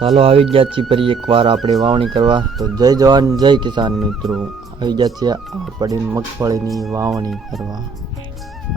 ચાલો આવી ગયા છીએ ફરી એકવાર આપણે વાવણી કરવા. તો જય જવાન જય કિસાન મિત્રો, આવી ગયા છીએ આપણે મગફળીની વાવણી કરવા.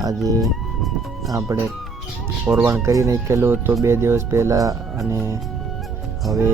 આજે આપણે કોરવાણ કરી નાખેલું તો 2 દિવસ પહેલાં, અને હવે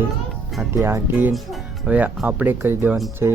આથી આંકીને હવે આપણે કરી દેવાનું છે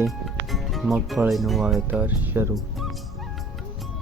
મગફળીનું વાવેતર શરૂ.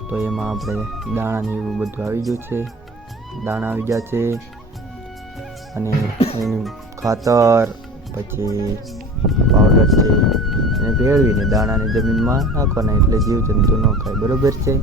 તો એમાં આપણે દાણાની એવું બધું આવી ગયું છે, દાણા આવી ગયા છે, અને એનું ખાતર પછી પાવડર છે એને ભેળવીને દાણાની જમીનમાં નાખવાના, એટલે જીવજંતુ ન ખાય. બરોબર છે.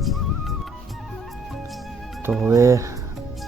તો હવે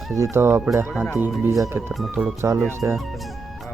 હજી તો આપણે હાથી બીજા ખેતરમાં થોડુંક ચાલુ છે,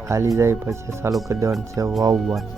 હાલી જાય પછી ચાલુ કરી દેવાનું છે વાવવાનું.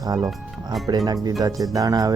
ચાલો આપણે નાખી દીધા છે દાણા.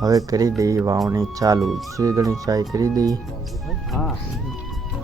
હવે કરી દઈએ વાવણી ચાલુ. શ્રી ગણેશાય કરી દઈએ.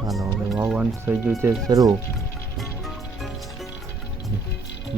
હાલો હવે વાવવાનું થઈ ગયું છે શરૂ.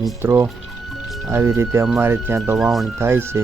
મિત્રો આવી રીતે અમારે ત્યાં તો વાવણી થાય છે.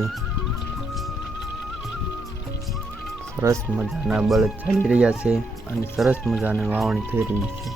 સરસ મજાના બળદ ચાલી રહ્યા છે અને સરસ મજાની વાવણી થઈ રહી છે.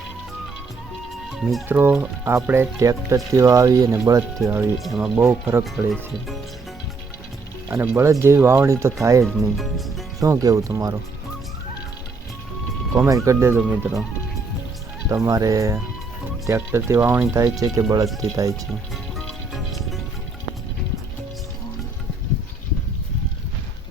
મિત્રો આપણે ટ્રેક્ટરથી વાવીએ અને બળદથી વાવીએ એમાં બહુ ફરક પડે છે, અને બળદ જેવી વાવણી તો થાય જ નહીં. શું કહેવું તમારું? કોમેન્ટ કરી દેજો મિત્રો. તમારે ટ્રેક્ટરથી વાવણી થાય છે કે બળદથી થાય છે?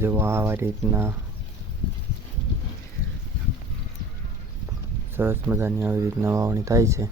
જો આવા રીતના સરસ મજાની આવી રીતના વાવણી થાય છે.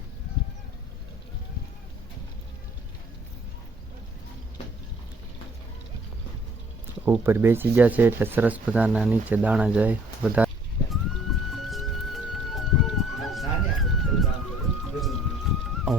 ઉપર બેસી ગયા છે એટલે સરસ મજાના નીચે દાણા જાય બધા.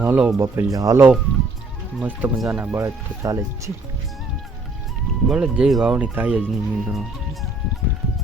હાલો બપલિયા હાલો. મસ્ત મજાના બળદ તો ચાલે જ છે. બળદ જેવી વાવણી થાય જ નહીં મિત્રો.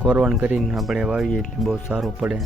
કોરવાણ કરીને આપણે વાવીએ એટલે બહુ સારું પડે.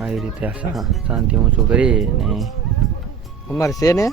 આવી રીતે શાંતિ ઊંચું કરી અને અમારે છે ને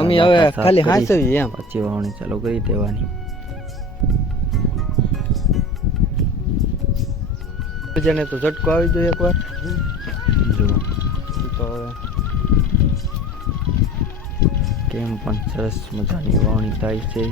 અમે હવે ખાલી હાંસવી એમ પછી વાવણી ચાલુ કરી દેવાની. જેને તો ઝટકો આવી જોઈએ એકવાર. જુઓ તો કેમ પણ સરસ મજાની વાવણી થાય છે.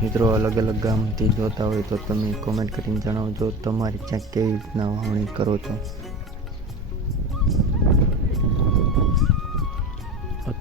મિત્રો અલગ અલગ ગામથી જોતા હોય તો તમે કોમેન્ટ કરીને જણાવજો તમારી ક્યાંક કેવી રીતના વાવણી કરો છો.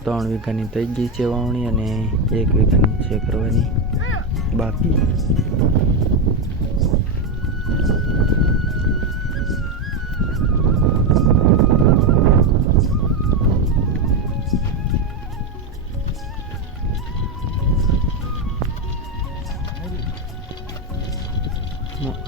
3 વીઘાની થઈ ગઈ છે વાવણી અને 1 વીઘાની છે કરવાની બાકી.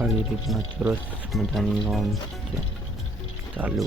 આવી રીતના સરસ મજાની વાવણી છે ચાલુ.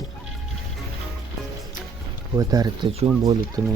વધારે તો શું બોલું, તમે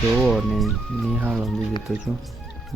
જુઓ અને નિહાળો. બીજું તો શું,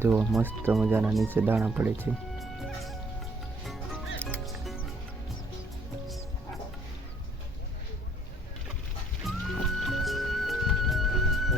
જુઓ મસ્ત મજાના નીચે દાણા પડે છે.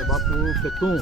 બાપુ કે તું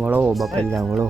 વળો બાપલિયા વળો.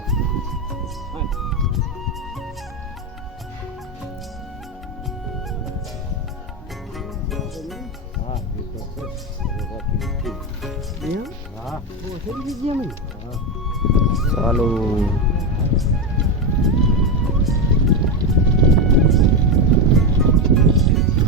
ચાલો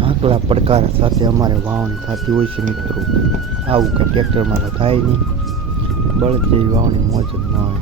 આટલા પડકાર સાથે અમારે વાવણી થતી હોય છે મિત્રો. આવું કે ટ્રેક્ટરમાં તો થાય નહીં. બળદ જેવી વાવણી મોજ જ ન હોય.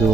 જો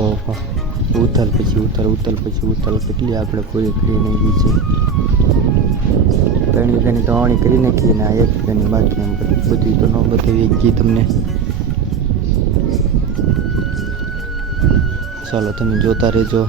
ઉથલ પછી ઉથલ પછી ઉથલ કેટલી આપણે પૂરી કરી નાખી છે. 3 વીઘાની તો વાવણી કરી નાખી ને 1 વીઘાની બાકી. એમ બધી તો ન બતાવી ગઈ તમને. ચાલો તમે જોતા રહેજો.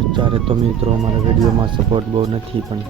અત્યારે તો મિત્રો અમારા વિડીયોમાં સપોર્ટ બહુ નથી, પણ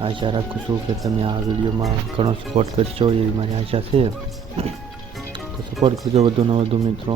આશા રાખું છું કે તમે આ વિડીયોમાં ઘણો સપોર્ટ કરશો એવી મારી આશા છે. તો સપોર્ટ કરજો વધુને વધુ મિત્રો.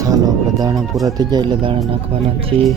ચાલો આપણે દાણા પૂરા થઈ જાય એટલે દાણા નાખવાના છીએ.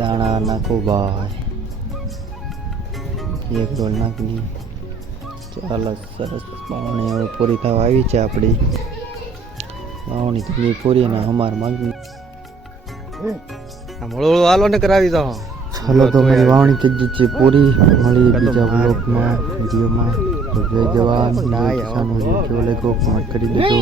દાણા નાખો ભાઈ, એક ડોલ નાખી. ચાલો સરસ વાવણી હવે પૂરી થવા આવી છે આપણી. વાવણી થઈ પૂરી ને અમાર માંગી મળો હાલો ને કરાવી દો. ચાલો તો મારી વાવણી થઈ ગઈ છે પૂરી. મળી બીજા બ્લોગમાં વિડીયોમાં. તો જય જવાન જય કિસાન. વિડીયો કેવો લાગ્યો કમેન્ટ કરી દેજો.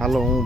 હાલો હું